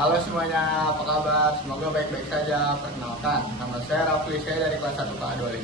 Halo semuanya, apa kabar? Semoga baik-baik saja. Perkenalkan, nama saya Rafli, saya dari kelas 1 KA 25,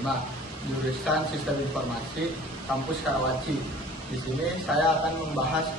jurusan Sistem Informasi, Kampus Karawaci. Di sini saya akan membahas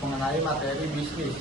mengenai materi bisnis.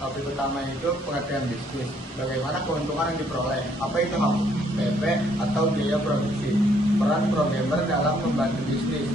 Topik utama itu pengertian bisnis. Bagaimana keuntungan yang diperoleh? Apa itu HPP atau biaya produksi? Peran programmer dalam membantu bisnis,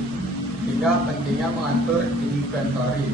hingga pentingnya mengatur inventory.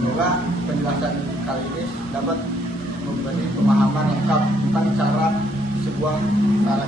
Semoga penjelasan kali ini dapat memberi pemahaman lengkap tentang cara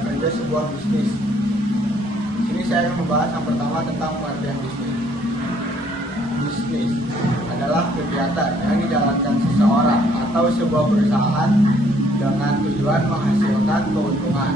kerja sebuah bisnis. Di sini saya akan membahas yang pertama tentang pengertian bisnis. Bisnis adalah kegiatan yang dijalankan seseorang atau sebuah perusahaan dengan tujuan menghasilkan keuntungan.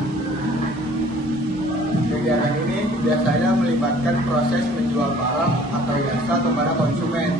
Kegiatan ini biasanya melibatkan proses menjual barang atau jasa kepada konsumen.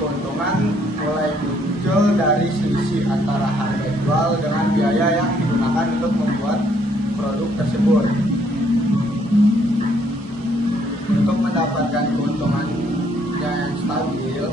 Keuntungan mulai muncul dari selisih antara harga jual dengan biaya yang digunakan untuk membuat produk tersebut. Untuk mendapatkan keuntungan yang stabil,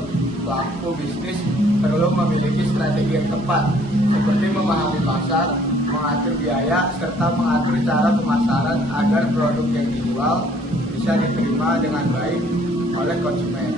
pelaku bisnis perlu memiliki strategi yang tepat, seperti memahami pasar, mengatur biaya, serta mengatur cara pemasaran agar produk yang dijual bisa diterima dengan baik oleh konsumen.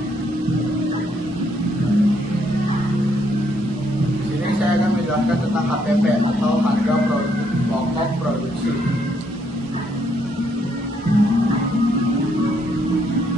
Saya akan menjelaskan tentang HPP atau harga pokok produksi.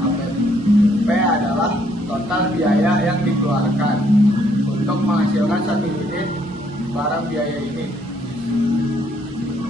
HPP adalah total biaya yang dikeluarkan untuk menghasilkan satu unit barang. Biaya ini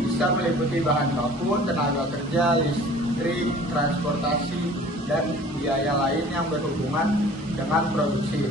bisa meliputi bahan baku, tenaga kerja, listrik, transportasi, dan biaya lain yang berhubungan dengan produksi.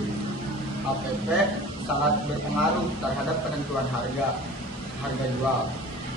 HPP sangat berpengaruh terhadap penentuan harga jual.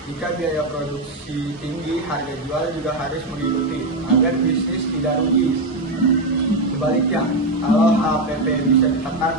Jika biaya produksi tinggi, harga jual juga harus mengikuti agar bisnis tidak rugi. Sebaliknya, kalau HPP bisa ditekan,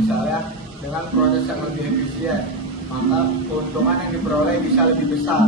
misalnya dengan proses yang lebih efisien, maka keuntungan yang diperoleh bisa lebih besar.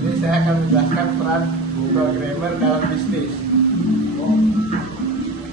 Ini saya akan menjelaskan peran programmer dalam bisnis.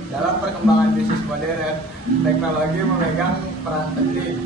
Dalam perkembangan bisnis modern, teknologi memegang peran penting.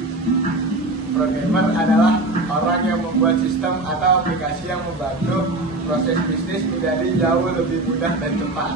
Programmer adalah orang yang membuat sistem atau aplikasi yang membantu proses bisnis menjadi jauh lebih mudah dan cepat.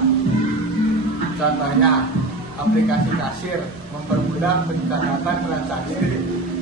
Contohnya, aplikasi kasir mempermudah pencatatan transaksi,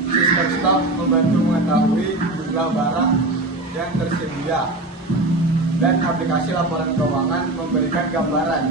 sistem stok membantu mengetahui jumlah barang yang tersedia, dan aplikasi laporan keuangan memberikan gambaran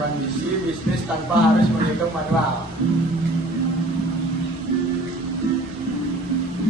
kondisi bisnis tanpa harus menghitung manual.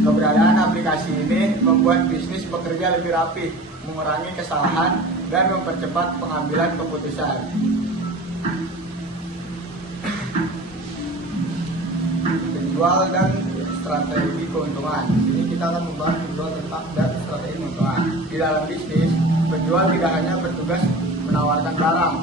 Keberadaan aplikasi ini membuat bisnis bekerja lebih rapi, mengurangi kesalahan, dan mempercepat pengambilan keputusan. Penjual dan strategi keuntungan. Ini kita akan membahas penjual dan strategi keuntungan. Di dalam bisnis, penjual tidak hanya bertugas menawarkan barang.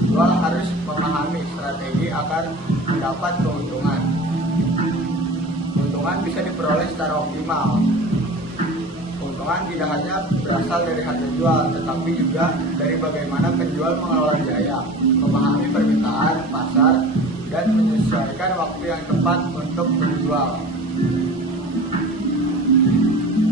Penjual harus memahami strategi agar mendapat keuntungan. Keuntungan bisa diperoleh secara optimal. Keuntungan tidak hanya berasal dari harga jual, tetapi juga dari bagaimana penjual mengelola biaya, memahami permintaan pasar, dan menyesuaikan waktu yang tepat untuk menjual.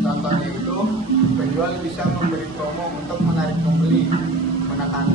Contohnya itu, penjual bisa memberi promo untuk menarik pembeli, menekan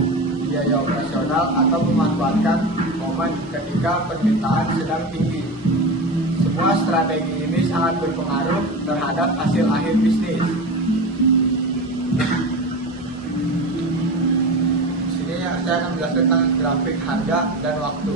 biaya operasional, atau memanfaatkan momen ketika permintaan sedang tinggi. Semua strategi ini sangat berpengaruh terhadap hasil akhir bisnis. Di sini saya akan menjelaskan tentang grafik harga dan waktu.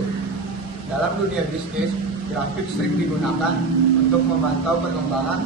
Dalam dunia bisnis, grafik sering digunakan untuk memantau perkembangan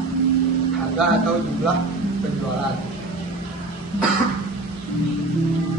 harga atau jumlah penjualan.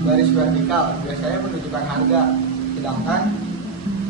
Garis vertikal biasanya menunjukkan harga, sedangkan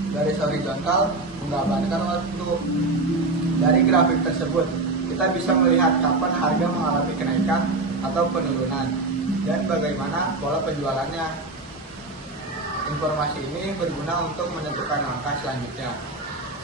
garis horizontal menggambarkan waktu. Dari grafik tersebut, kita bisa melihat kapan harga mengalami kenaikan atau penurunan dan bagaimana pola penjualannya. Informasi ini berguna untuk menentukan langkah selanjutnya,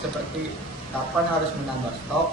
seperti kapan harus menambah stok,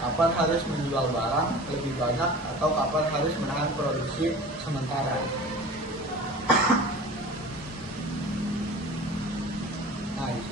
kapan harus menjual barang lebih banyak, atau kapan harus menahan produksi sementara.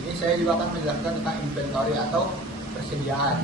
Ini saya juga akan menjelaskan tentang inventory atau persediaan.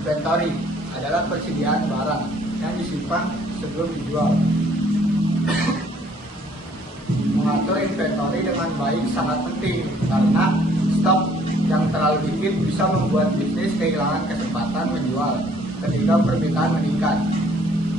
Inventory adalah persediaan barang yang disimpan sebelum dijual. Mengatur inventory dengan baik sangat penting karena stok yang terlalu dikit bisa membuat bisnis kehilangan kesempatan menjual ketika permintaan meningkat.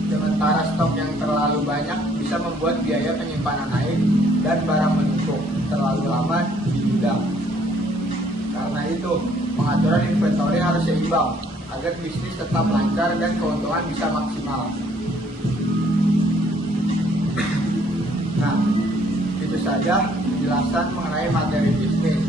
Sementara stok yang terlalu banyak bisa membuat biaya penyimpanan naik dan barang menumpuk terlalu lama di gudang. Karena itu, pengaturan inventory harus seimbang agar bisnis tetap lancar dan keuntungan bisa maksimal. Nah, itu saja penjelasan mengenai materi bisnis.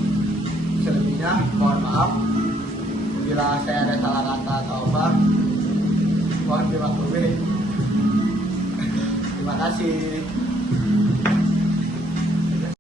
Selebihnya mohon maaf bila saya ada salah kata atau apa, mohon dimaklumi. Terima kasih.